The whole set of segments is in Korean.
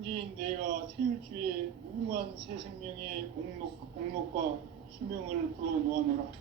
상지인 내가 태일주의 무궁한 새 생명의 공록과 수명을 불어놓아노라.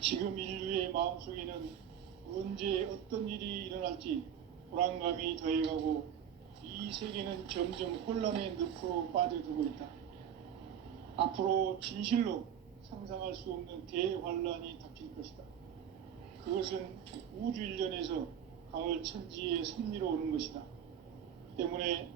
지금 인류의 마음속에는 언제 어떤 일이 일어날지 불안감이 더해가고 이 세계는 점점 혼란의 늪으로 빠져들고 있다. 앞으로 진실로 상상할 수 없는 대환란이 닥칠 것이다. 그것은 우주 일련에서 가을 천지의 섭리로 오는 것이다. 때문에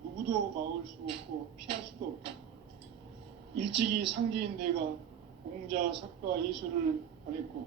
누구도 막을 수 없고 피할 수도 없다. 일찍이 상지인 내가 공자, 석가, 예수를 보냈고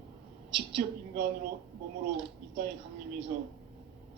직접 인간으로 몸으로 이 땅에 강림해서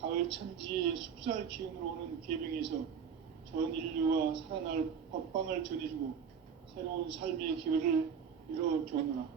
가을 천지의 숲살 기운으로 오는 계병에서 전 인류가 살아날 법방을 전해주고 새로운 삶의 기회를 이뤄주었노라.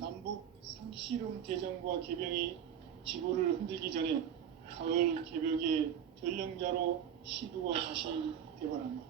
남북 상씨름 대전과 계병이 지구를 흔들기 전에 가을 개벽의 전령자로 시두가 다시 되어난다.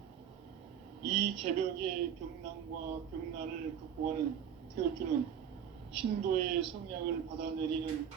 이 개벽의 병난과 병난을 극복하는 태울주는 신도의 성약을 받아내리는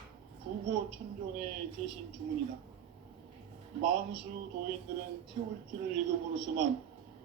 부고천존의 대신 주문이다. 만수 도인들은 태울주를 읽음으로써만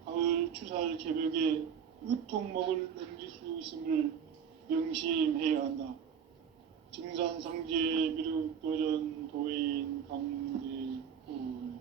가을 추살 개벽의 의통목을 넘길 수 있음을 명심해야 한다. 증산상제 미륵도전 도인 강대군.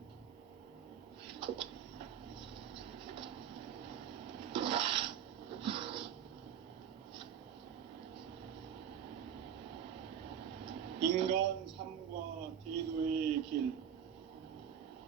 인간 삶과 대도의 길.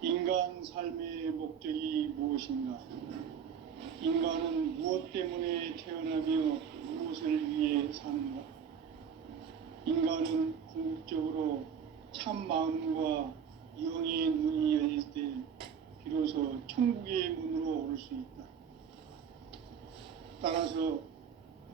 인간 삶의 목적이 무엇인가? 인간은 무엇 때문에 태어나며 무엇을 위해 사는가? 인간은 궁극적으로 참 마음과 영의 문이 열릴 때 비로소 천국의 문으로 오를 수 있다. 따라서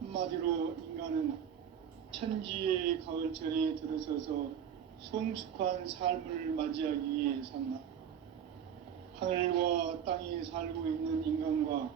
한마디로 인간은 천지의 가을철에 들어서서 성숙한 삶을 맞이하기 위해 산다. 하늘과 땅에 살고 있는 인간과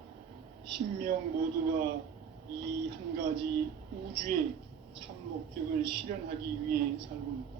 신명 모두가 이 한 가지 우주의 참 목적을 실현하기 위해 살고 있다.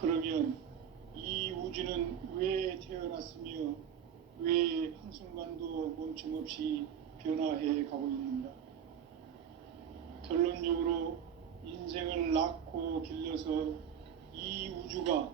그러면 이 우주는 왜 태어났으며 왜 한순간도 멈춤없이 변화해 가고 있는가? 결론적으로 인생을 낳고 길러서 이 우주가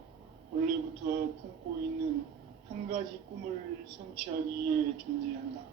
원래부터 품고 있는 한 가지 꿈을 성취하기 위해 존재한다.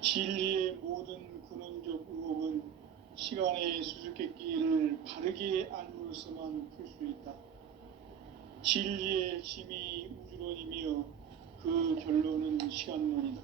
진리의 모든 근원적 의혹은 시간의 수수께끼를 바르게 알므로서만 풀 수 있다. 진리의 핵심이 우주론이며 그 결론은 시간론이다.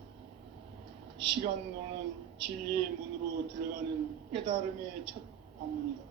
시간론은 진리의 문으로 들어가는 깨달음의 첫 관문이다.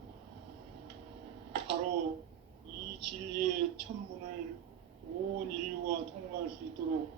바로 이 진리의 첫 문을 온 인류가 통과할 수 있도록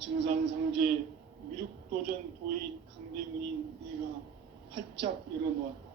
증산상제 미륵도전 도인 강대문인 내가 활짝 열어놓았다.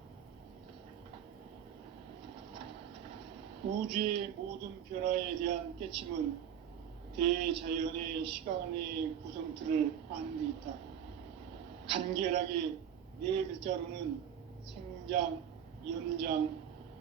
우주의 모든 변화에 대한 깨침은 대자연의 시간의 구성틀을 아는 데 있다. 간결하게 네 글자로는 생장, 연장,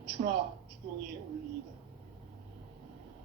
추나 추동의 원리이다.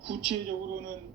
구체적으로는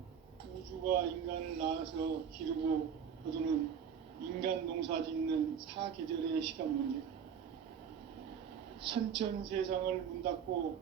우주가 인간을 낳아서 기르고 거두는 인간 농사 짓는 사계절의 시간 문제다. 선천 세상을 문 닫고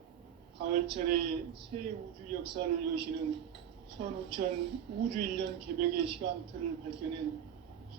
가을철에 새 우주 역사를 여시는 선우천 우주일년 개벽의 시간틀을 밝혀낸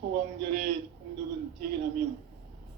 소강절의 공덕은 대견하며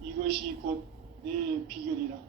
이것이 곧 내 비결이라.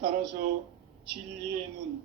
따라서 진리의 눈,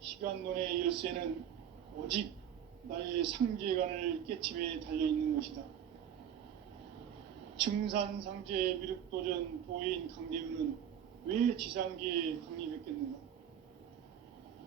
시간론의 열쇠는 오직 나의 상제관을 깨침에 달려있는 것이다. 증산상제 미륵도전 도인 강대우는 왜 지상계에 강림했겠는가?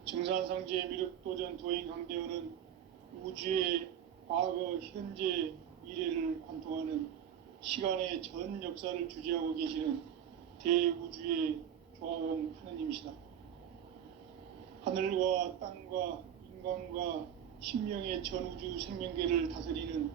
증산상제 미륵도전 도인 강대우는 우주의 과거, 현재, 미래를 관통하는 시간의 전 역사를 주재하고 계시는 대우주의 조화원 하느님이시다. 하늘과 땅과 인간과 신명의 전우주 생명계를 다스리는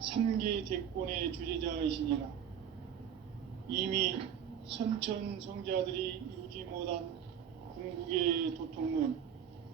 3계 대권의 주재자이시니라. 이미 선천성자들이 이루지 못한 궁극의 도통은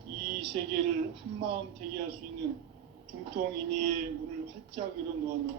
이 세계를 한마음 되게 할 수 있는 중통인의의 문을 활짝 열어 놓았노라.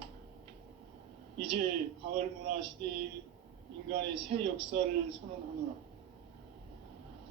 이제 가을 문화 시대의 인간의 새 역사를 선언하노라.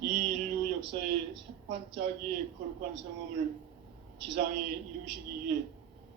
이 인류 역사의 새판짜기의 거룩한 성음을 지상에 이루시기 위해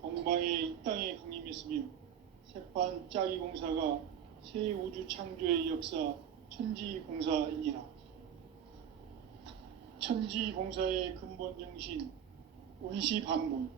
동방의 이 땅에 강림했으며 새판짜기 공사가 새 우주 창조의 역사 천지공사이니라. 천지공사의 근본 정신 원시반본.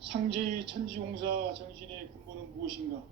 상제의 천지공사 정신의 근본은 무엇인가?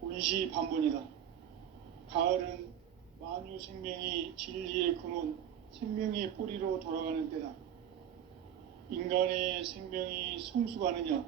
원시반본이다. 가을은 만유 생명이 진리의 근원, 생명의 뿌리로 돌아가는 때다. 인간의 생명이 성숙하느냐,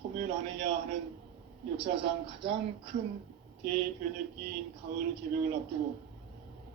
소멸하느냐 하는 역사상 가장 큰 대변혁기인 가을 개벽을 앞두고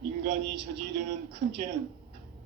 인간이 저지르는 큰 죄는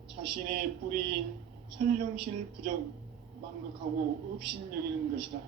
자신의 뿌리인 선령신을 부정, 망극하고 업신여기는 것이다.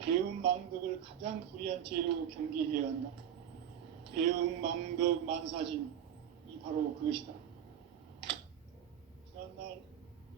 배은망덕을 가장 불의한 죄로 경계해야 한다. 배은망덕 만사진, 이 바로 그것이다. 지난날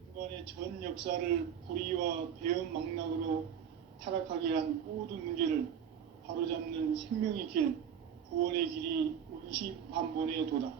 인간의 전 역사를 불의와 배은망락으로 타락하게 한 모든 문제를 바로잡는 생명의 길, 구원의 길이 원시반본의 도다.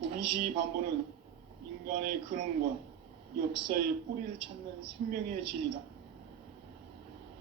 원시반본은 인간의 근원과 역사의 뿌리를 찾는 생명의 진리다.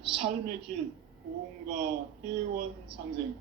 삶의 길, 보험과 회원 상생.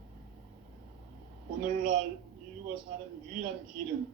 오늘날 인류가 사는 유일한 길은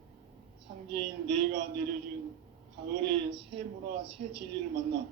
상제인 내가 내려준 가을의 새 문화, 새 진리를 만나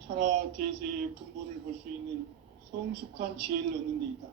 천하 대세의 근본을 볼 수 있는 성숙한 지혜를 얻는 데 있다.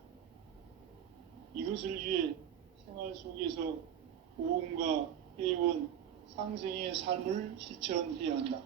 이것을 위해 생활 속에서 보험과 회원, 상생의 삶을 실천해야 한다.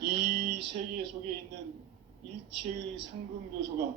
이 세계 속에 있는 일체의 상금 요소가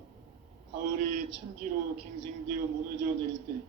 가을의 천지로 갱생되어 무너져 내릴 때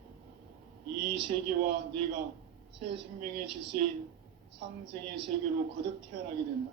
이 세계와 내가 새 생명의 질서인 상생의 세계로 거듭 태어나게 된다.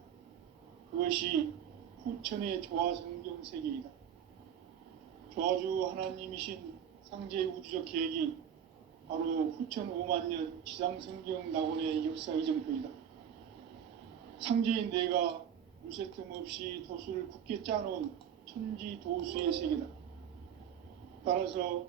그것이 후천의 조화성경 세계이다. 조화주 하나님이신 상제의 우주적 계획이 바로 후천 5만년 지상성경 낙원의 역사 이정표이다. 상제인 내가 물새 틈 없이 도수를 굳게 짜놓은 천지도수의 세계다. 따라서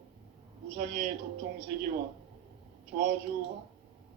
무상의 도통 세계와 조화주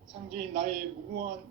상제인 나의 무궁한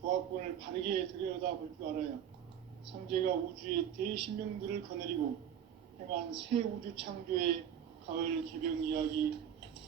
조화권을 바르게 들여다볼 줄 알아야 상제가 우주의 대신명들을 거느리고 행한 새 우주 창조의 가을 개벽 이야기,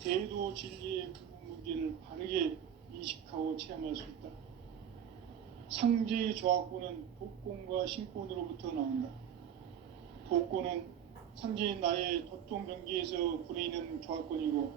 대도 진리의 궁극 문제를 바르게 인식하고 체험할 수 있다. 상제의 조화권은 도권과 신권으로부터 나온다. 도권은 상제인 나의 도통 경계에서 부리는 조화권이고,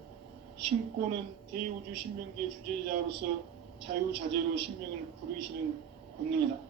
신권은 대우주 신명계 주제자로서 자유자재로 신명을 부르시는 권능이다.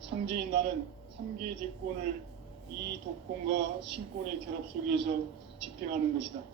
상제인 나는 3개 대권을 이 도권과 신권의 결합 속에서 집행하는 것이다.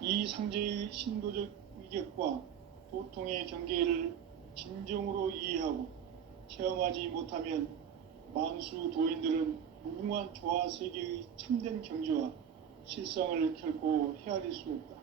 이 상제의 신도적 위격과 도통의 경계를 진정으로 이해하고 체험하지 못하면 만수 도인들은 무궁한 조화 세계의 참된 경지와 실상을 결코 헤아릴 수 없다.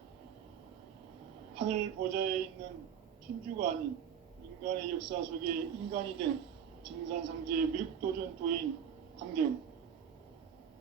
하늘 보좌에 있는 천주가 아닌 인간의 역사 속에 인간이 된 정산상제의 미륵도전 도인 강대우,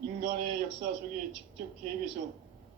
인간의 역사 속에 직접 개입해서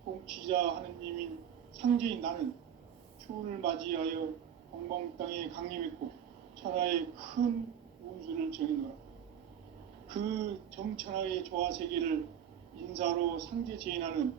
통치자 하느님인 상제인 나는 추운을 맞이하여 동방 땅에 강림했고 천하의 큰 운수를 정해놓아 그 정천하의 조화 세계를 인사로 상제 제인하는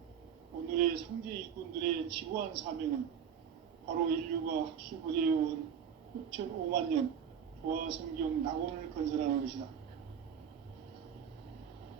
오늘의 상제 일꾼들의 지구한 사명은 바로 인류가 학수고대해온 후천 5만년 조화 성경 낙원을 건설하는 것이다.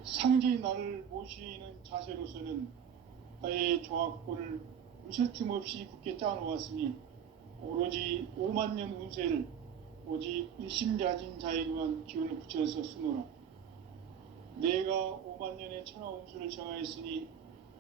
상제의 나를 모시는 자세로서는 나의 조화권을 무쇠 틈 없이 굳게 짜놓았으니 오로지 5만년 운세를 오직 일심자진 자에게만 기운을 붙여서 쓰노라. 내가 5만년의 천하 운수를 정하였으니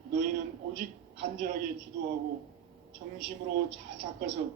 너희는 오직 간절하게 기도하고 정심으로 잘 닦아서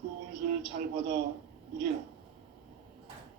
그 운수를 잘 받아 누리라.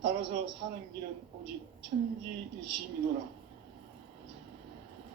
따라서 사는 길은 오직 천지일심이노라.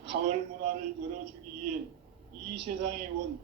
가을 문화를 열어주기 위해 이 세상에 온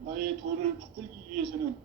나의 도를 받들기 위해서는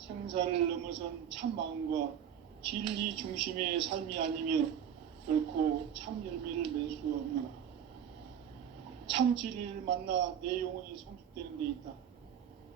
생사를 넘어선 참 마음과 진리 중심의 삶이 아니면 결코 참 열매를 맺을 수 없노라. 참 진리를 만나 내 영혼이 성숙되는 데 있다.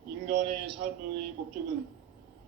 인간의 삶의 목적은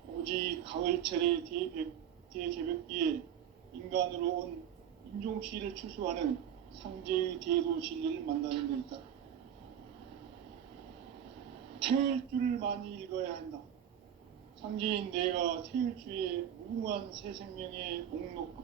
오직 가을철의 대개벽기에 인간으로 온 인종시를 출소하는 상제의 대도 진리를 만나는 데 있다. 태일주를 많이 읽어야 한다. 상제인 내가 태일주의 무궁한 새 생명의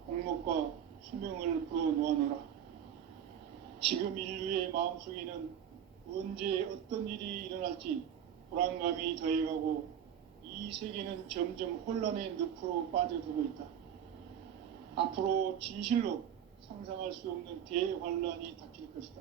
목록과 수명을 풀어놓아노라. 지금 인류의 마음속에는 언제 어떤 일이 일어날지 불안감이 더해가고 이 세계는 점점 혼란의 늪으로 빠져들고 있다. 앞으로 진실로 상상할 수 없는 대환란이 닥칠 것이다.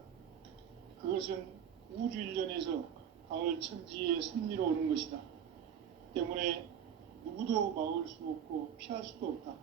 그것은 우주 일련에서 가을 천지의 섭리로 오는 것이다. 때문에 누구도 막을 수 없고 피할 수도 없다.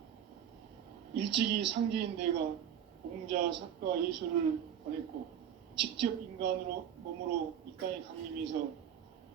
일찍이 상제인 내가 공자, 석가, 예수를 보냈고 직접 인간으로 몸으로 이 땅에 강림해서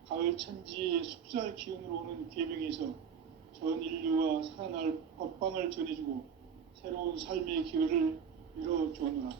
가을 천지의 숙살 기운으로 오는 계명에서 전 인류가 살아날 법방을 전해주고 새로운 삶의 기회를 열어주었노라.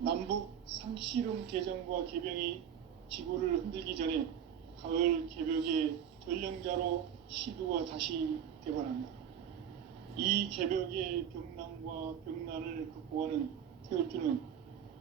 남북 상씨름 대전과 계병이 지구를 흔들기 전에 가을 개벽의 전령자로 시두가 다시 대발한다. 이 개벽의 병난과 병난을 극복하는 태울주는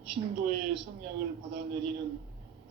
신도의 성약을 받아내리는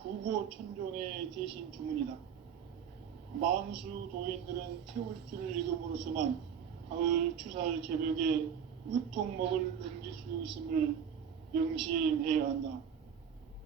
부고천종의 대신 주문이다. 만수 도인들은 태울주를 읽음으로써만 가을 추살 개벽의 의통목을 넘길 수 있음을 명심해야 한다.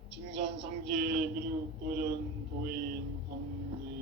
증산상제 미륵도전 도인 강제구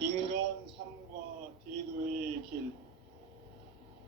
인간 삶과 대도의 길.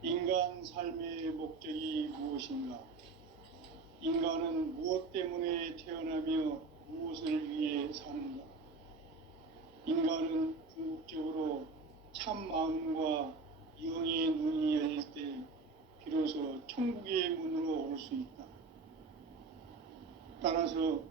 인간 삶의 목적이 무엇인가? 인간은 무엇 때문에 태어나며 무엇을 위해 사는가? 인간은 궁극적으로 참 마음과 영의 눈이 열릴 때 비로소 천국의 문으로 올 수 있다. 따라서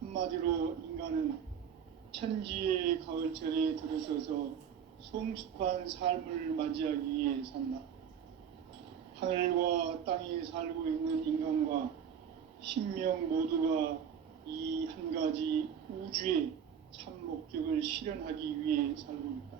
한마디로 인간은 천지의 가을철에 들어서서 성숙한 삶을 맞이하기 위해 산다. 하늘과 땅에 살고 있는 인간과 신명 모두가 이 한 가지 우주의 참 목적을 실현하기 위해 살고 있다.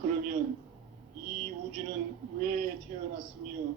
그러면 이 우주는 왜 태어났으며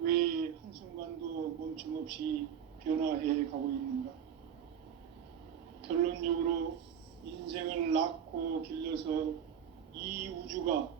왜 한순간도 멈춤없이 변화해 가고 있는가? 결론적으로 인생을 낳고 길러서 이 우주가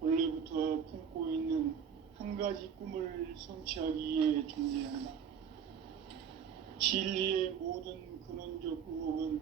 원래부터 품고 있는 한 가지 꿈을 성취하기 위해 존재한다. 진리의 모든 근원적 의혹은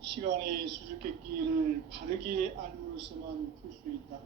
시간의 수수께끼를 바르게 알므로서만 풀 수 있다.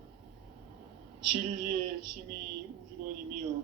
진리의 핵심이 우주론이며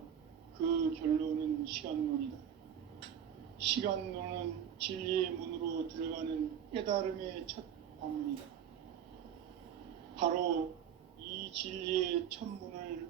그 결론은 시간론이다. 시간론은 진리의 문으로 들어가는 깨달음의 첫 방문이다. 바로 이 진리의 첫 문을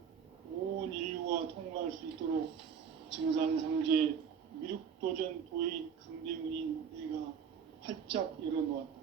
온 인류가 통과할 수 있도록 증산상제 미륵도전 도인 강대문인 내가 활짝 열어놓았다.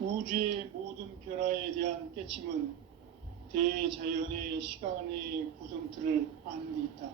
우주의 모든 변화에 대한 깨침은 대자연의 시간의 구성틀을 아는 데 있다.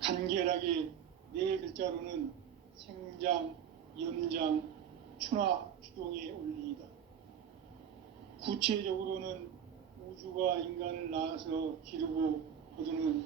간결하게 네 글자로는 생장, 염장, 추나, 추동의 원리이다. 구체적으로는 우주가 인간을 낳아서 기르고 거두는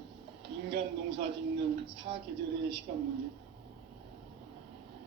인간 농사 짓는 사계절의 시간 문제.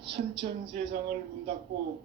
선천 세상을 문 닫고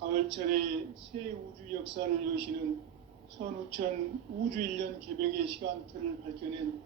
가을철에 새 우주 역사를 여시는 선우천 우주일년 개벽의 시간틀을 밝혀낸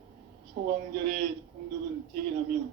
소강절의 공덕은 대견하며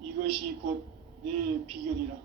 이것이 곧 내 비결이라.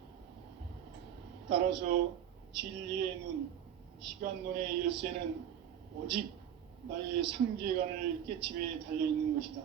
따라서 진리의 눈, 시간론의 열쇠는 오직 나의 상제관을 깨침에 달려있는 것이다.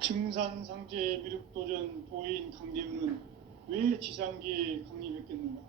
증산상제 미륵도전 도인 강대문은 왜 지상계에 강림했겠는가?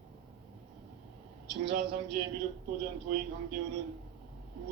증산상제 미륵도전 도인 강대문은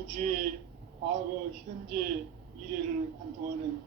우주의 과거, 현재, 미래를 관통하는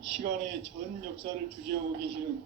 시간의 전 역사를 주재하고 계시는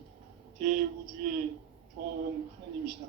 대우주의 조화봉 하느님이시다.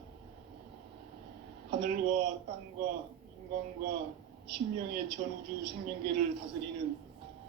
하늘과 땅과 인간과 신명의 전우주 생명계를 다스리는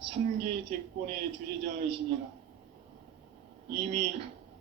3계 대권의 주재자이시니라. 이미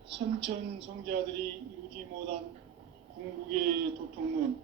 선천성자들이 이루지 못한 궁극의 도통문,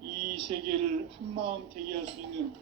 이 세계를 한마음 대기할 수 있는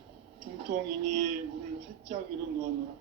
중통인의의 문을 활짝 열어놓았노라.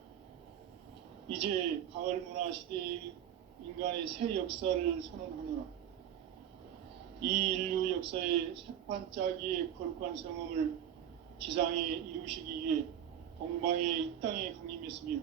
이제 가을 문화 시대의 인간의 새 역사를 선언하노라. 이 인류 역사의 새판짜기의 거룩한 성험을 지상에 이루시기 위해 동방의 이 땅에 강림했으며,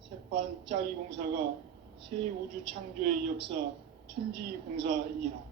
새판짜기 공사가 새 우주 창조의 역사 천지봉사이니라.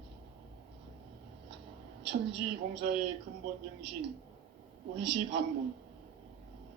천지봉사의 근본 정신, 운시반본.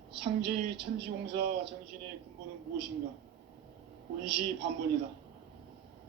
상제의 천지공사 정신의 근본은 무엇인가? 운시반본이다.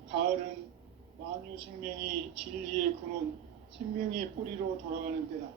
가을은 만유 생명이 진리의 근원, 생명의 뿌리로 돌아가는 때다.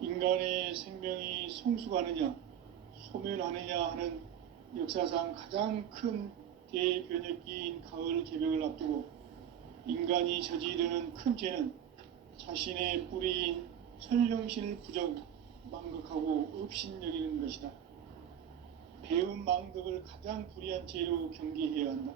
인간의 생명이 성숙하느냐, 소멸하느냐 하는 역사상 가장 큰 대변혁기인 가을 개벽을 앞두고 인간이 저지르는 큰 죄는 자신의 뿌리인 선령신을 부정, 망극하고 업신여기는 것이다. 배음 망덕을 가장 불의한 죄로 경계해야 한다.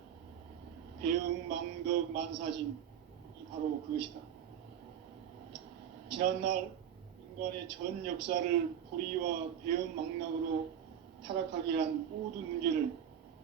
배음 망덕 만사진이 바로 그것이다. 지난날 인간의 전 역사를 불의와 배음 망락으로 타락하게 한 모든 문제를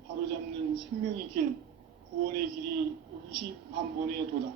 바로잡는 생명의 길, 구원의 길이 운시반본의 도다.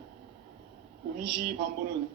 운시반본은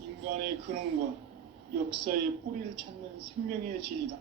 인간의 근원과 역사의 뿌리를 찾는 생명의 진리다.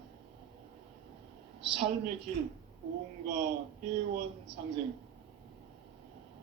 삶의 길, 보응과 회원 상생.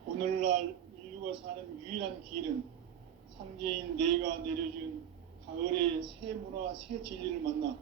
오늘날 인류가 사는 유일한 길은 상제인 내가 내려준 가을의 새 문화, 새 진리를 만나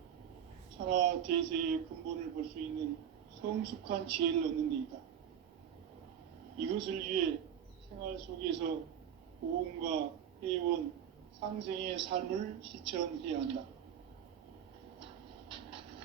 천하 대세의 근본을 볼 수 있는 성숙한 지혜를 얻는 데 있다. 이것을 위해 생활 속에서 보응과 회원, 상생의 삶을 실천해야 한다.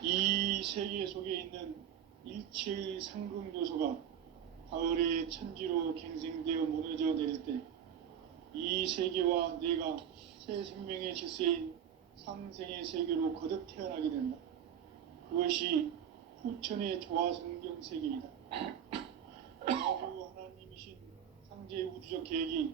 이 세계 속에 있는 일체의 상극 요소가 가을의 천지로 갱생되어 무너져 내릴 때 이 세계와 내가 새 생명의 질서인 상생의 세계로 거듭 태어나게 된다. 그것이 후천의 조화성경 세계이다. 아주 하나님이신 상제의 우주적 계획이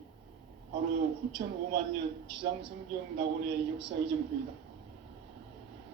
바로 후천 5만년 지상성경 낙원의 역사 이정표이다.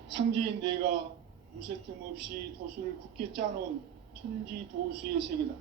상제인 내가 무쇠틈 없이 도수를 굳게 짜놓은 천지도수의 세계다.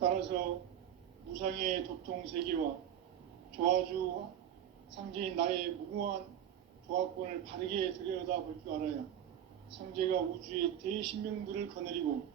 따라서 무상의 도통세계와 조화주 상제인 나의 무궁한 조화권을 바르게 들여다볼 줄 알아야 상제가 우주의 대신명들을 거느리고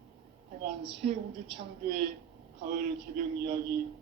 행한 새 우주 창조의 가을 개벽 이야기,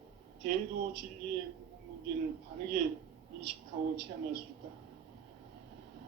대도 진리의 궁극 문제를 바르게 인식하고 체험할 수 있다.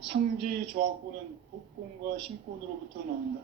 상제의 조화권은 독권과 신권으로부터 나온다.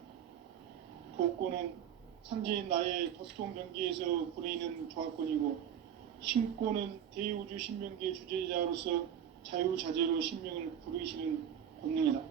독권은 상제인 나의 도통경계에서 부르이는 조화권이고, 신권은 대우주 신명계 주제자로서 자유자재로 신명을 부르시는 권능이다.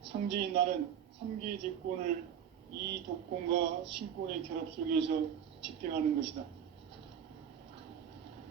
상제인 나는 3계 대권을 이 독권과 신권의 결합 속에서 집행하는 것이다.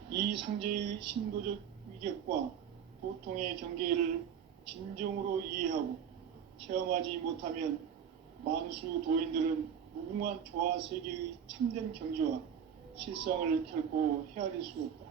이 상제의 신도적 위격과 도통의 경계를 진정으로 이해하고 체험하지 못하면 만수 도인들은 무궁한 조화 세계의 참된 경지와 실상을 결코 헤아릴 수 없다.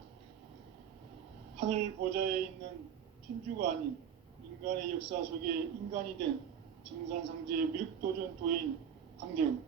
하늘 보좌에 있는 천주가 아닌 인간의 역사 속에 인간이 된 정산상제의 미륵도전 도인 강대우,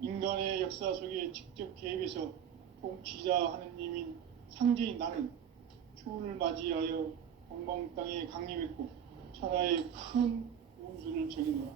인간의 역사 속에 직접 개입해서 통치자 하느님인 상제인 나는 추운을 맞이하여 동방 땅에 강림했고 천하의 큰 운수를 정의노라.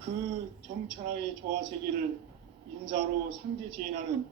그 정천하의 조화세계를 인사로 상제 제인하는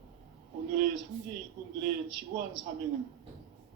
오늘의 상제 일꾼들의 지구한 사명은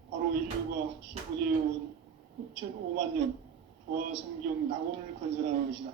바로 인류가 학수부대해온 후천 5만년 조화성경 낙원을 건설하는 것이다.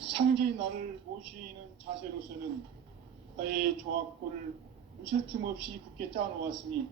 상제인 나를 모시는 자세로서는 나의 조화권을 무쇠틈 없이 굳게 짜놓았으니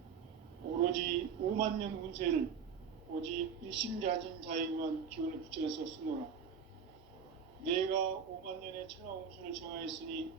오로지 5만년 운세를 오직 일심자진 자에게만 기운을 붙여서 쓰노라. 내가 5만 년의 천하홍수를 정하였으니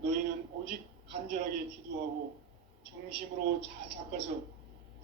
너희는 오직 간절하게 기도하고 정심으로 잘 닦아서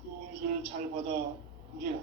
그 운수를 잘 받아 누리라.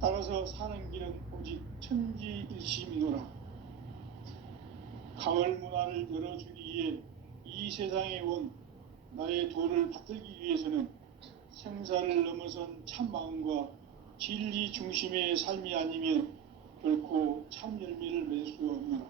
따라서 사는 길은 오직 천지일심이노라. 가을 문화를 열어주기 위해 이 세상에 온 나의 도를 받들기 위해서는 생사를 넘어선 참 마음과 진리 중심의 삶이 아니면 결코 참 열매를 맺을 수 없노라.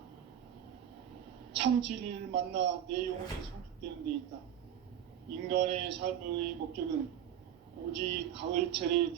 참 진리를 만나 내 영혼이 성숙되는 데 있다. 인간의 삶의 목적은 오직 가을철의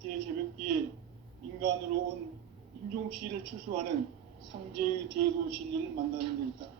대개벽기에 인간으로 온 인종시를 추수하는 상제의 대도 진리를 만나는 데 있다.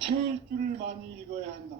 태일주를 많이 읽어야 한다.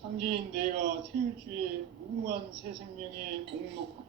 상제인 내가 태일주의 무궁한 새 생명의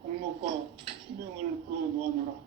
공록과 수명을 풀어놓아노라.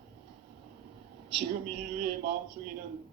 지금 인류의 마음속에는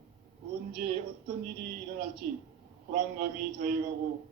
언제 어떤 일이 일어날지 불안감이 더해가고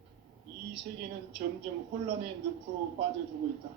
이 세계는 점점 혼란의 늪으로 빠져들고 있다.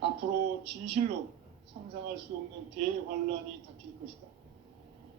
앞으로 진실로 상상할 수 없는 대환란이 닥칠 것이다.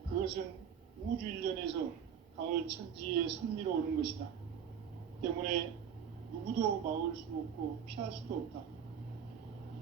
그것은 우주 일련에서 가을 천지의 섭리로 오는 것이다. 때문에 누구도 막을 수 없고 피할 수도 없다.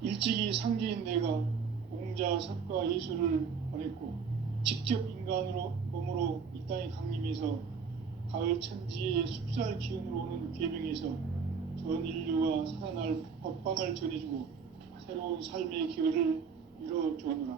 일찍이 상제인 내가 공자, 석가, 예수를 보냈고 직접 인간으로 몸으로 이 땅에 강림해서 가을 천지의 숲살 기운으로 오는 계명에서 전 인류가 살아날 법방을 전해주고 새로운 삶의 기회를 이뤄주었노라.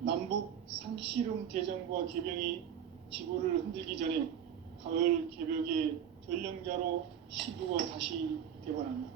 남북 상씨름 대전과 계병이 지구를 흔들기 전에 가을 개벽의 전령자로 시두가 다시 되관한다.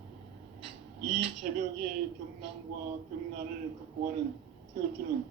이 개벽의 병난과 병난을 극복하는 태울주는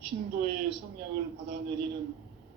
신도의 성약을 받아내리는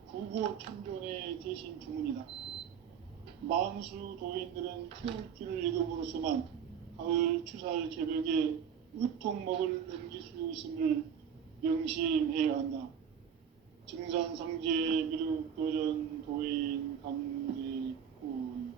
구고천존의 대신 주문이다. 만수 도인들은 태울주를 읽음으로써만 가을 추살 개벽의 의통목을 넘길 수 있음을 명심해야 한다. 증산상제 미륵도전 도인 감대군.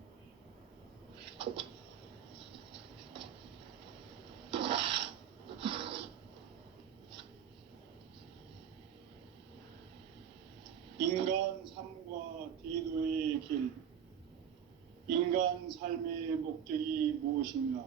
인간 삶과 대도의 길. 인간 삶의 목적이 무엇인가?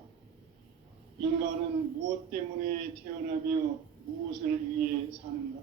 인간은 무엇 때문에 태어나며 무엇을 위해 사는가?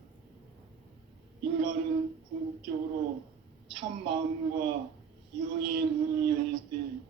인간은 궁극적으로 참 마음과 영의 눈이 열릴 때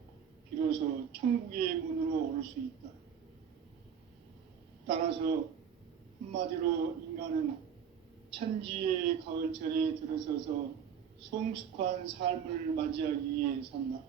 비로소 천국의 문으로 오를 수 있다. 따라서 한마디로 인간은 천지의 가을철에 들어서서 성숙한 삶을 맞이하기 위해 산다.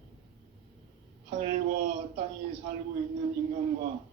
하늘과 땅에 살고 있는 인간과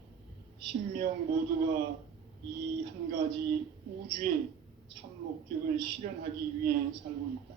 신명 모두가 이 한 가지 우주의 참 목적을 실현하기 위해 살고 있다.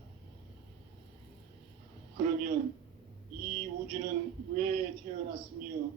그러면 이 우주는 왜 태어났으며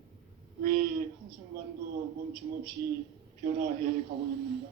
왜 한순간도 멈춤없이 변화해 가고 있는가?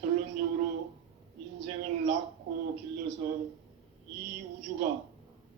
결론적으로 인생을 낳고 길러서 이 우주가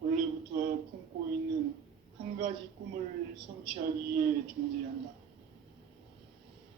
원래부터 품고 있는 한 가지 꿈을 성취하기 위해 존재한다.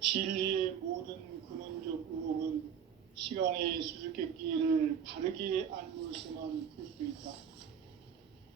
진리의 모든 근원적 의혹은 시간의 수수께끼를 바르게 알므로서만 풀 수 있다.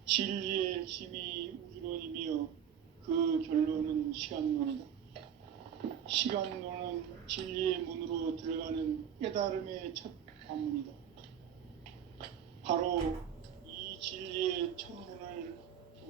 진리의 핵심이 우주론이며 그 결론은 시간론이다. 시간론은 진리의 문으로 들어가는 깨달음의 첫 관문이다. 바로 이 진리의 첫 문을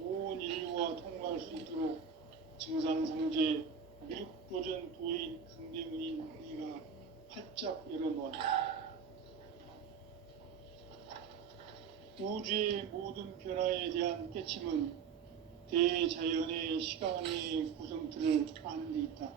온 인류가 통과할 수 있도록 증산상제 미륵도전 도인 강대문인 네가 활짝 열어놓았다. 우주의 모든 변화에 대한 깨침은 대자연의 시간의 구성틀을 아는 데 있다.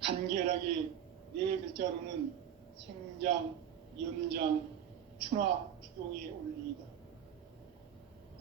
간결하게 네 글자로는 생장, 염장, 추나, 추동의 원리이다.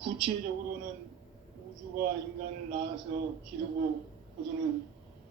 구체적으로는 우주가 인간을 낳아서 기르고 거두는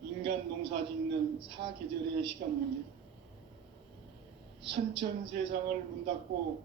인간 농사 짓는 사계절의 시간 문제다. 선천 세상을 문 닫고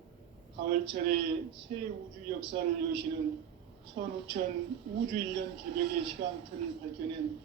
가을철에 새 우주 역사를 여시는 선우천 우주 1년 개벽의 시간틀을 밝혀낸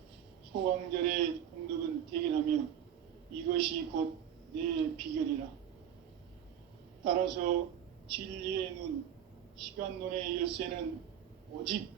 소강절의 공덕은 대견하며 이것이 곧 내 비결이라. 따라서 진리의 눈, 시간론의 열쇠는 오직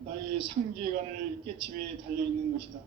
나의 상제관을 깨침에 달려있는 것이다.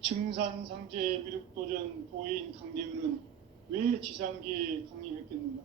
증산상제 미륵도전 도인 강대우는 왜 지상계에 강림했겠는가?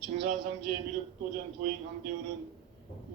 증산상제 미륵도전 도인 강대우는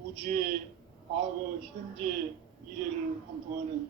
우주의 과거, 현재, 미래를 관통하는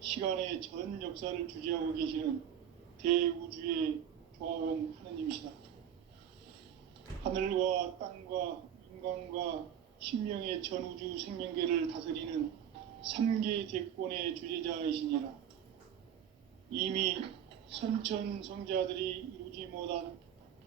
시간의 전 역사를 주재하고 계시는 대우주의 조화공 하느님이시다. 하늘과 땅과 인간과 신명의 전우주 생명계를 다스리는 3개 대권의 주재자이시니라. 이미 선천성자들이 이루지 못한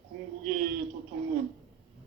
궁극의 도통문,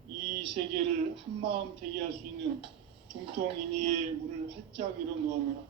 이 세계를 한마음 되게 할 수 있는 중통인의의 문을 활짝 열어놓았노라.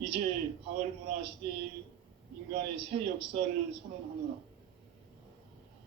이제 가을문화 시대의 인간의 새 역사를 선언하노라.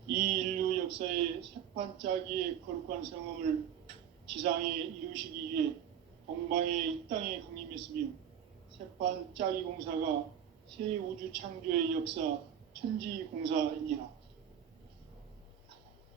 이 인류 역사의 새판짜기의 거룩한 성험을 지상에 이루시기 위해 동방의 이 땅에 강림했으며 새판짜기 공사가 새 우주 창조의 역사 천지공사이니라.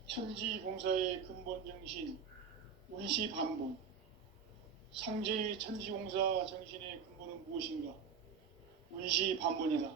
천지공사의 근본 정신 운시반본. 상제의 천지공사 정신의 근본은 무엇인가? 운시반본이다.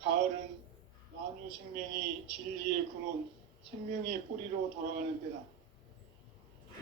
가을은 만유 생명이 진리의 근원, 생명의 뿌리로 돌아가는 때다.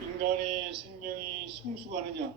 인간의 생명이 성숙하느냐,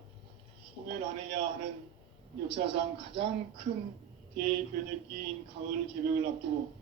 소멸하느냐 하는 역사상 가장 큰 대변혁기인 가을 개벽을 앞두고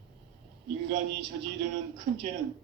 인간이 저지르는 큰 죄는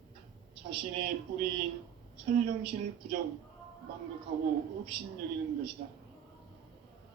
자신의 뿌리인 선령신을 부정, 망극하고 업신여기는 것이다.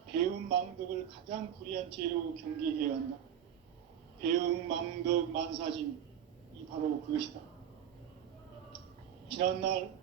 배음 망덕을 가장 불의한 죄로 경계해야 한다. 배음 망덕 만사짐이 바로 그것이다. 지난날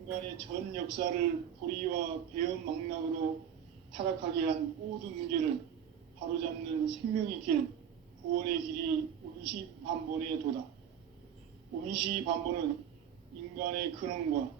인간의 전 역사를 불의와 배음 망락으로 타락하게 한 모든 문제를 바로잡는 생명의 길, 구원의 길이 운시반본의 도다. 운시반본은 인간의 근원과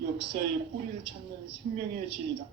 역사의 뿌리를 찾는 생명의 진리다.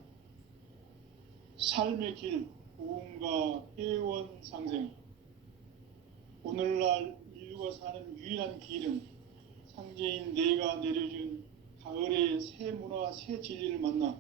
삶의 길, 고음과 회원 상생. 오늘날 인류가 사는 유일한 길은 상제인 내가 내려준 가을의 새 문화, 새 진리를 만나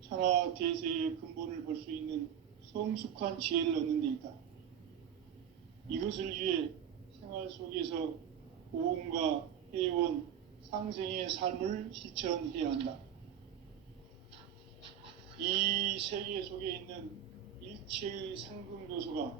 천하 대세의 근본을 볼 수 있는 성숙한 지혜를 얻는 데 있다. 이것을 위해 생활 속에서 고음과 회원, 상생의 삶을 실천해야 한다. 이 세계 속에 있는 일체의 상승도수가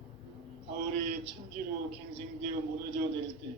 가을의 천지로 갱생되어 무너져 내릴 때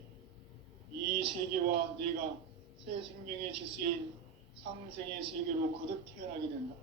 이 세계와 내가 새 생명의 질서인 상생의 세계로 거듭 태어나게 된다.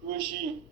그것이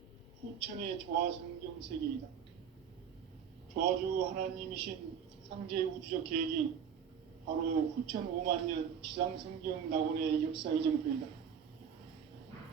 후천의 조화성경 세계이다. 조화주 하나님이신 상제 우주적 계획이 바로 후천 5만년 지상성경 낙원의 역사 이정표이다.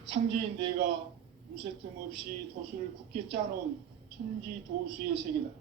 상제인 내가 무쇠 틈 없이 도수를 굳게 짜놓은 천지도수의 세계다.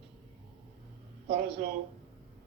따라서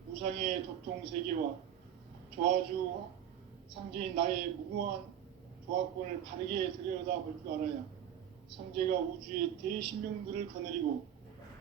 무상의 도통세계와 조화주 상제인 나의 무궁한 조화권을 바르게 들여다볼 줄 알아야 상제가 우주의 대신명들을 거느리고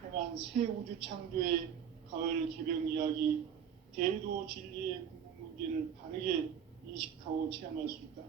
행한 새 우주 창조의 가을 개벽 이야기, 대도 진리의 궁극 문제를 바르게 인식하고 체험할 수 있다.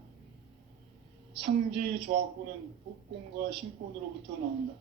상제의 조화권은 도권과 신권으로부터 나온다.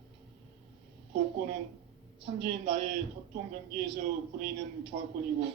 도권은 상제인 나의 도통 경계에서 부리는 조화권이고,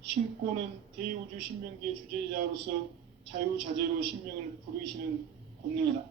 신권은 대우주 신명계 주제자로서 자유자재로 신명을 부르시는 권능이다.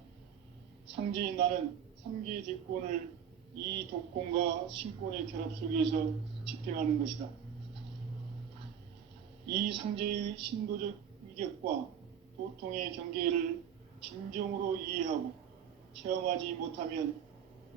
상제인 나는 3개 대권을 이 도권과 신권의 결합 속에서 집행하는 것이다. 이 상제의 신도적 위격과 도통의 경계를 진정으로 이해하고 체험하지 못하면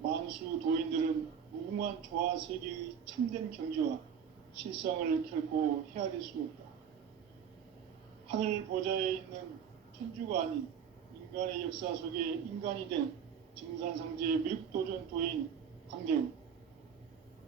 만수 도인들은 무궁한 조화 세계의 참된 경지와 실상을 결코 헤아릴 수 없다. 하늘 보좌에 있는 천주가 아닌 인간의 역사 속에 인간이 된 증산상제 미륵도전 도인 강대우.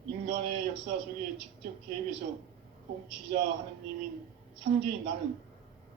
인간의 역사 속에 직접 개입해서 통치자 하느님인 상제인 나는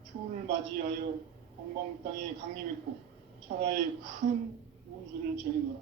추운을 맞이하여 동방 땅에 강림했고 천하에 큰 운수를 전해노라.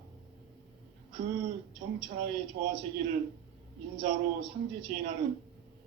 그 정천하의 조화 세계를 인사로 상제 제인하는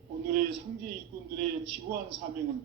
오늘의 상제 일꾼들의 지구한 사명은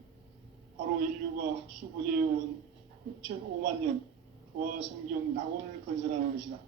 바로 인류가 학수고대해온 흑천 5만 년 조화 성경 낙원을 건설하는 것이다.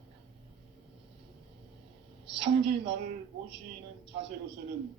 상제의 나를 모시는 자세로서는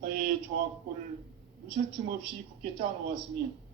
나의 조화권을 무쇠 틈 없이 굳게 짜놓았으니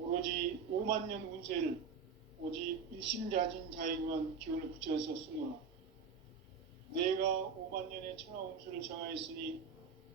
오로지 5만 년 운세를 오직 일심자진 자에게만 기운을 붙여서 쓰노라. 내가 5만 년의 천하 운수를 정하였으니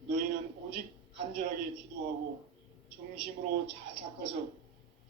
너희는 오직 간절하게 기도하고 정심으로 잘 닦아서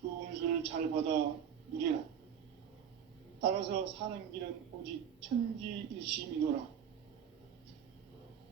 그 운수를 잘 받아 누리라. 따라서 사는 길은 오직 천지일심이노라.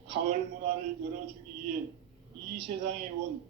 가을 문화를 열어주기 위해 이 세상에 온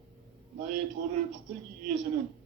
나의 도를 받들기 위해서는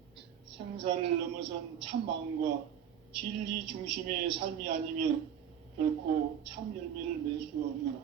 생사를 넘어선 참 마음과 진리 중심의 삶이 아니면 결코 참 열매를 맺을 수 없노라.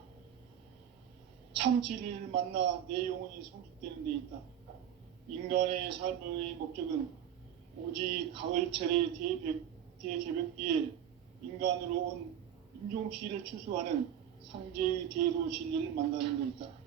참 진리를 만나 내 영혼이 성숙되는 데 있다. 인간의 삶의 목적은 오직 가을철의 대개벽기에 인간으로 온 인종치를 추수하는 상제의 대도 진리를 만나는 데 있다.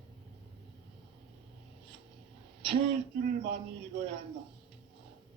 태일주를 많이 읽어야 한다.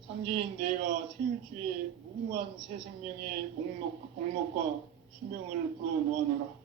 상제인 내가 태일주의 무궁한 새 생명의 목록과 수명을 불어놓아노라.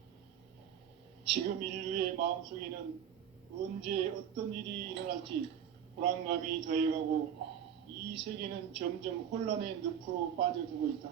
지금 인류의 마음속에는 언제 어떤 일이 일어날지 불안감이 더해가고 이 세계는 점점 혼란의 늪으로 빠져들고 있다.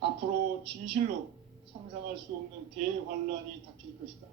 앞으로 진실로 상상할 수 없는 대환란이 닥칠 것이다.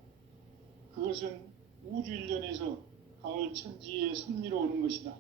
그것은 우주 일련에서 가을 천지의 섭리로 오는 것이다.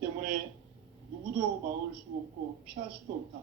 때문에 누구도 막을 수 없고 피할 수도 없다.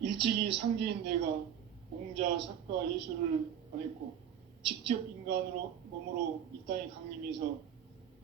일찍이 상제인 내가 공자, 석가, 예수를 보냈고 직접 인간으로 몸으로 이 땅에 강림해서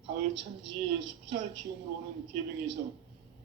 가을 천지의 숙살 기운으로 오는 계병에서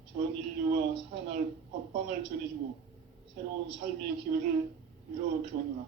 전 인류가 살아날 법방을 전해주고 새로운 삶의 기회를 이뤄주었노라.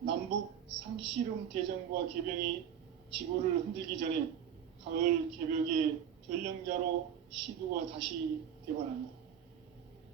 남북 상씨름 대전과 계병이 지구를 흔들기 전에 가을 개벽의 전령자로 시두가 다시 대발한다.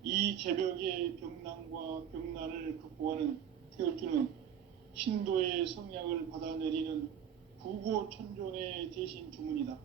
이 개벽의 병난과 병난을 극복하는 태울주는 신도의 성약을 받아내리는 구고천존의 대신 주문이다.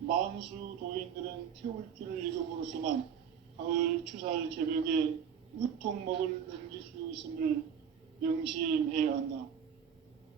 만수 도인들은 태울주를 읽음으로써만 가을 추살 개벽의 으통목을 넘길 수 있음을 명심해야 한다.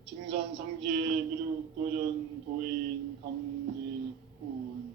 증산상제 미륵도전 도인 강대군.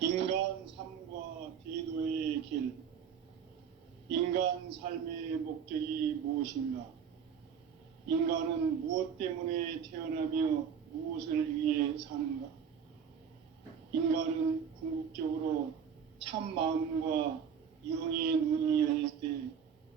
인간 삶과 대도의 길. 인간 삶의 목적이 무엇인가? 인간은 무엇 때문에 태어나며 무엇을 위해 사는가? 인간은 궁극적으로 참 마음과 영의 눈이 열릴 때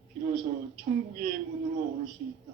비로소 천국의 문으로 올 수 있다.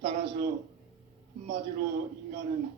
따라서 한마디로 인간은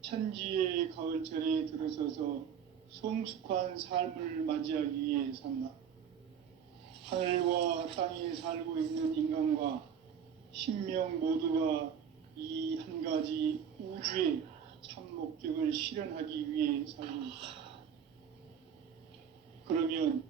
천지의 가을철에 들어서서 성숙한 삶을 맞이하기 위해 산다. 하늘과 땅에 살고 있는 인간과 신명 모두가 이 한 가지 우주의 참 목적을 실현하기 위해 살고 있다. 그러면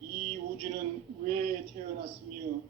이 우주는 왜 태어났으며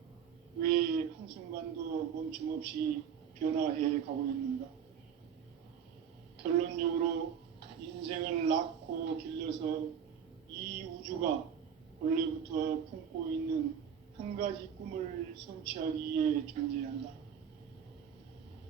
왜 한순간도 멈춤없이 변화해 가고 있는가? 결론적으로 인생을 낳고 길러서 이 우주가 원래부터 품고 있는 한 가지 꿈을 성취하기 위해 존재한다.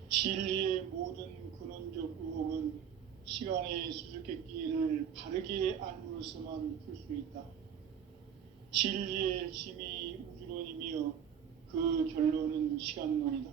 진리의 모든 근원적 의혹은 시간의 수수께끼를 바르게 알므로서만 풀 수 있다. 진리의 핵심이 우주론이며 그 결론은 시간론이다.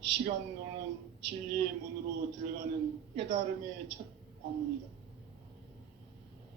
시간론은 진리의 문으로 들어가는 깨달음의 첫 관문이다.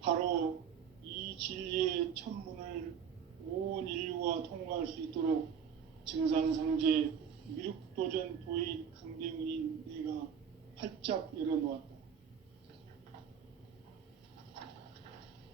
바로 이 진리의 첫 문을 온 인류가 통과할 수 있도록 증산상제 미륵도전 도인 강대문인 내가 활짝 열어놓았다.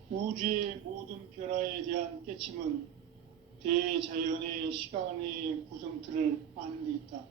우주의 모든 변화에 대한 깨침은 대자연의 시간의 구성틀을 아는 데 있다.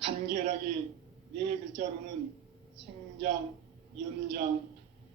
간결하게 네 글자로는 생장, 연장,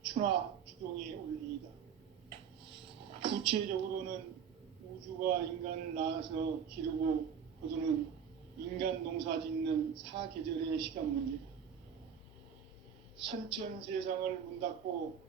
추나 추동의 원리이다. 구체적으로는 우주가 인간을 낳아서 기르고 거두는 인간 농사 짓는 사계절의 시간 문제다. 선천 세상을 문닫고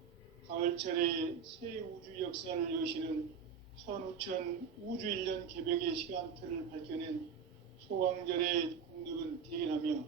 가을철에 새 우주 역사를 여시는 선우천 우주 1년 개벽의 시간틀을 밝혀낸 소강절의 공덕은 대견하며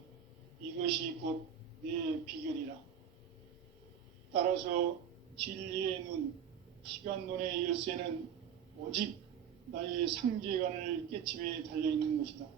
이것이 곧 내 비결이라. 따라서 진리의 눈, 시간론의 열쇠는 오직 나의 상제관을 깨침에 달려있는 것이다.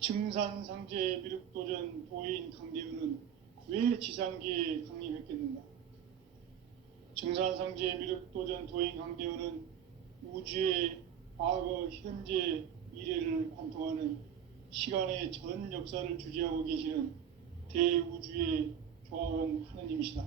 증산상제 미륵도전 도인 강대우는 왜 지상계에 강림했겠는가? 증산상제 미륵도전 도인 강대우는 우주의 과거, 현재, 미래를 관통하는 시간의 전 역사를 주재하고 계시는 대우주의 조화원 하느님이시다.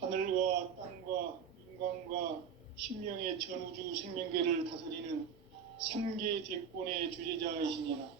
하늘과 땅과 인간과 신명의 전우주 생명계를 다스리는 3계 대권의 주재자이시니라.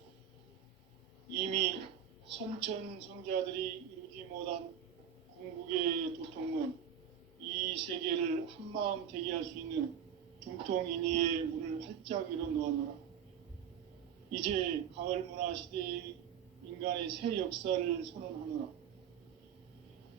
이미 선천성자들이 이루지 못한 궁극의 도통은 이 세계를 한마음 되게 할 수 있는 중통인의의 문을 활짝 열어 놓아노라. 이제 가을 문화 시대의 인간의 새 역사를 선언하노라.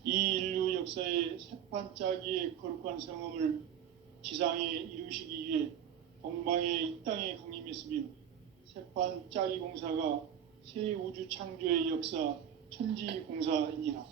이 인류 역사의 새판짜기의 거룩한 성음을 지상에 이루시기 위해 동방의 이 땅에 강림했으며 새판짜기 공사가 새 우주 창조의 역사 천지공사이니라.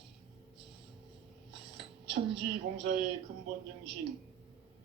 천지공사의 근본 정신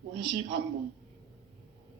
원시반본.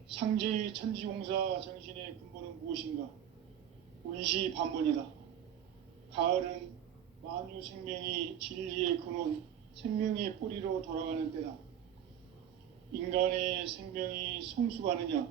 상제의 천지공사 정신의 근본은 무엇인가? 원시반본이다. 가을은 만유 생명이 진리의 근원, 생명의 뿌리로 돌아가는 때다. 인간의 생명이 성숙하느냐,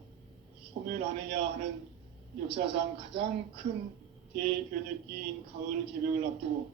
소멸하느냐 하는 역사상 가장 큰 대변혁기인 가을 개벽을 앞두고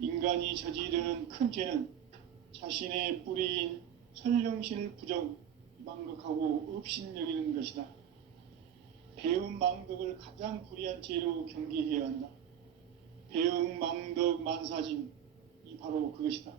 인간이 저지르는 큰 죄는 자신의 뿌리인 선령신을 부정, 망각하고 업신여기는 것이다. 배음 망덕을 가장 불의한 죄로 경계해야 한다. 배음 망덕 만사짐이 바로 그것이다.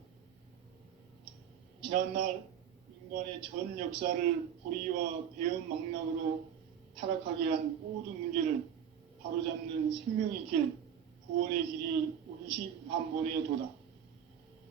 지난날 인간의 전 역사를 불의와 배음 망락으로 타락하게 한 모든 문제를 바로잡는 생명의 길, 구원의 길이 원시반본의 도다.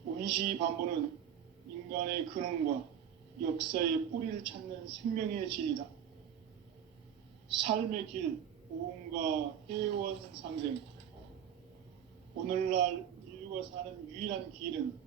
원시반본은 인간의 근원과 역사의 뿌리를 찾는 생명의 진리다. 삶의 길, 보험과 회원 상생. 오늘날 인류가 사는 유일한 길은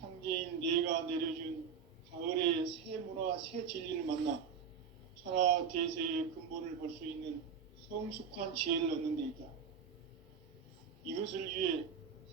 상제인 내가 내려준 가을의 새 문화, 새 진리를 만나 천하 대세의 근본을 볼 수 있는 성숙한 지혜를 얻는 데 있다. 이것을 위해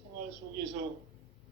생활 속에서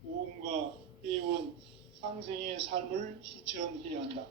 보험과 회원, 상생의 삶을 실천해야 한다.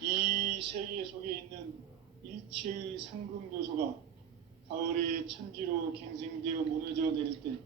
이 세계 속에 있는 일체의 상승교소가 가을의 천지로 갱생되어 무너져 내릴 때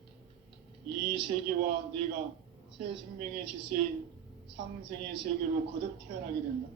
이 세계와 내가 새 생명의 질서인 상생의 세계로 거듭 태어나게 된다.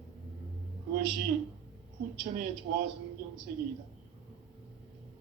그것이 후천의 조화성경 세계이다.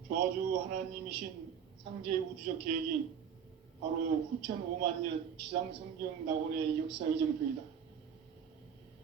조화주 하나님이신 상제의 우주적 계획이 바로 후천 5만 년 지상성경 낙원의 역사 이정표이다.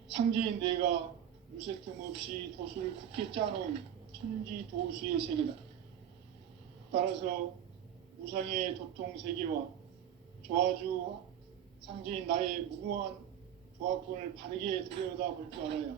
상제인 내가 무색 틈 없이 도수를 굳게 짜놓은 천지 도수의 세계다. 따라서 무상의 도통 세계와 조화주 상제인 나의 무궁한 조화권을 바르게 들여다볼 줄 알아야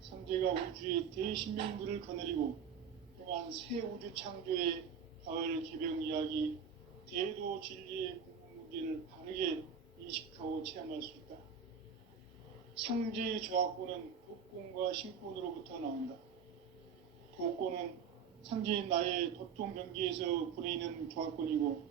상제가 우주의 대신명들을 거느리고 행한 새 우주 창조의 가을 개병 이야기, 대도 진리의 궁극 문제를 바르게 인식하고 체험할 수 있다. 상제의 조화권은 도권과 신권으로부터 나온다. 도권은 상제인 나의 도통 경계에서 부리는 조화권이고,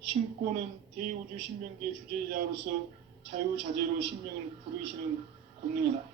신권은 대우주 신명계 주제자로서 자유자재로 신명을 부르시는 권능이다.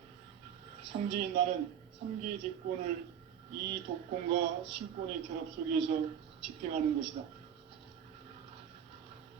상제인 나는 3계 대권을 이 도권과 신권의 결합 속에서 집행하는 것이다.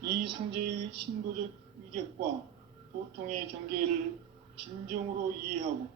이 상제의 신도적 위격과 도통의 경계를 진정으로 이해하고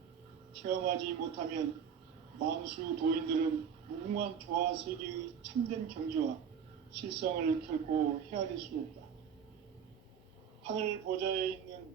체험하지 못하면 만수 도인들은 무궁한 조화 세계의 참된 경지와 실상을 결코 헤아릴 수 없다. 하늘 보좌에 있는